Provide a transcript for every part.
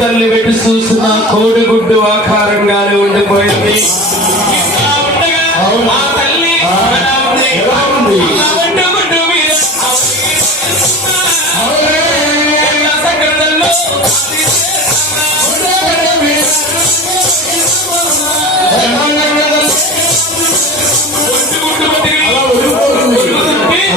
తల్లి పెట్టి చూసిన కోడిగుడ్డు ఆకారంగానే ఉండిపోయింది.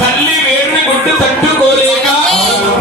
తల్లి వేడిని గుడ్డు తట్టుకోలేక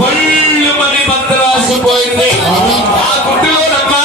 పళ్ళు మని బద్దరాసిపోయింది. ఆ గుడ్డులోనమ్మా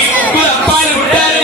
ఈ ముగ్గురు అబ్బాయిలు పుట్టారు.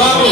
బాబు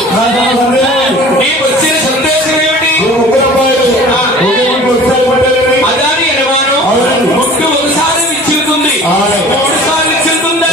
నీకు వచ్చిన సందేశం ఏమిటి? అదాని అనుమానం ముగ్గు ఒకసారి విచ్చుతుంది, 3 సార్లు విచ్చుతుందా?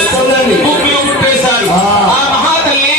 ముగ్గురు పుట్టేశారు. ఆ మహాతల్లి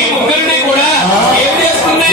ఈ ముగ్గురిని కూడా ఏం చేస్తుంది?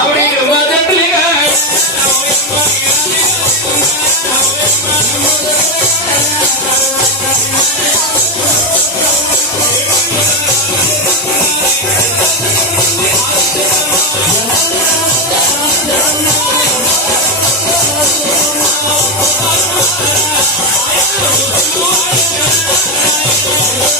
ఆవిడ ఉపాధ్యక్షులుగా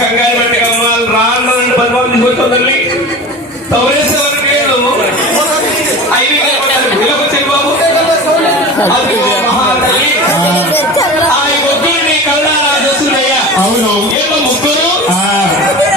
కంగారు పెట్టగమ్మ రాళ్ళు 10 మంది పోతుందండి. తవరేసేవారు పేరు 5 వచ్చాయి బాబు. అది మహాతల్లి ఆ ముగ్గురిని కళ్ళారా చేస్తున్నాయ్యా. అవును, ఏమో ముగ్గురు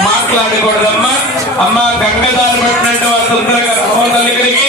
మాట్లాడకూడదమ్మా. అమ్మ గంగదారు పెట్టినట్టు వారు తొందరగా అమ్మ తల్లి దగ్గరికి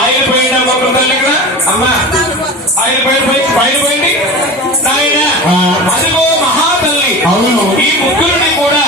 ఆయన పోయిన ఒక తల్లి కదా అమ్మ ఆయన పైన పోయింది నాయన. అదిగో మహాతల్లి ఈ ముగ్గురిని కూడా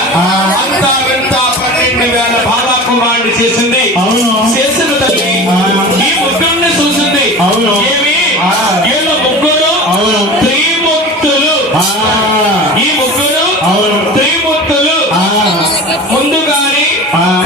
అంతా వింత 12,000 బాలాకుమారుని చేసింది. చేసిన తల్లి ఈ ముగ్గురిని చూసింది. ఏమి వీళ్ళ ముగ్గురు త్రిమూర్తులు. ఈ ముగ్గురు త్రిమూర్తులు ముందుగానే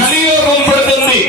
కలియోగం పుడుతుంది.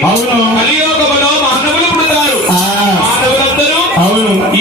కలియోగములో మానవులు పుడతారు. మానవులందరూ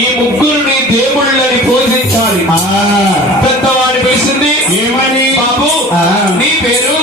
ఈ ముగ్గురిని దేవుళ్ళని పూజించాలి. పెద్దవాడిని పిలిచింది ఏమని? బాబు నీ పేరు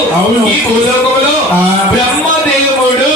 ఈ భూలోకంలో బ్రహ్మదేవుడు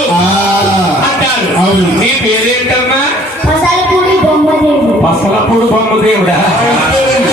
అంటారు. నీ పేరేంటమ్మా? పసలపూడి బ్రహ్మదేవుడా?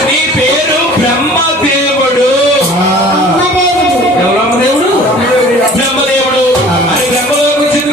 నీ పేరు బ్రహ్మదేవుడు. ఎవరు బ్రహ్మదేవుడు? బ్రహ్మదేవుడు అని బ్రహ్మలోకి వచ్చింది.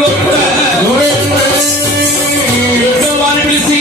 వారిని పిలిచి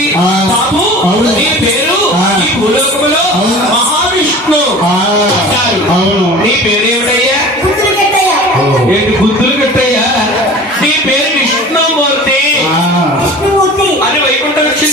బాబు నీ పేరు ఈ భూలోకంలో మహావిష్ణు అంటారు. నీ పేరు ఏమిటయ్యా? ఏంటి బుద్ధులు కట్టయ్యా? నీ పేరు విష్ణుమూర్తి అని వైకుంఠ లక్ష్మి.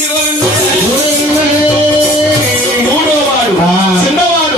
మూడోవాడు చిన్నవాడు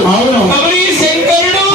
గౌరీ శంకరుడు.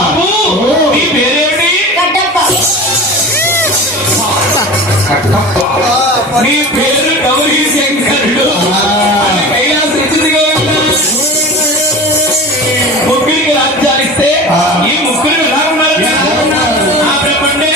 బాబు నీ పేరేమిటి? నీ పేరు గౌరీ శంకరుడు అని కైలాస ఇచ్చిందిగా. ముగ్గురికి రాజ్యాలు ఇస్తే ఈ ముగ్గురు ఎలా ఉన్నారు? ఆ బ్రహ్మండే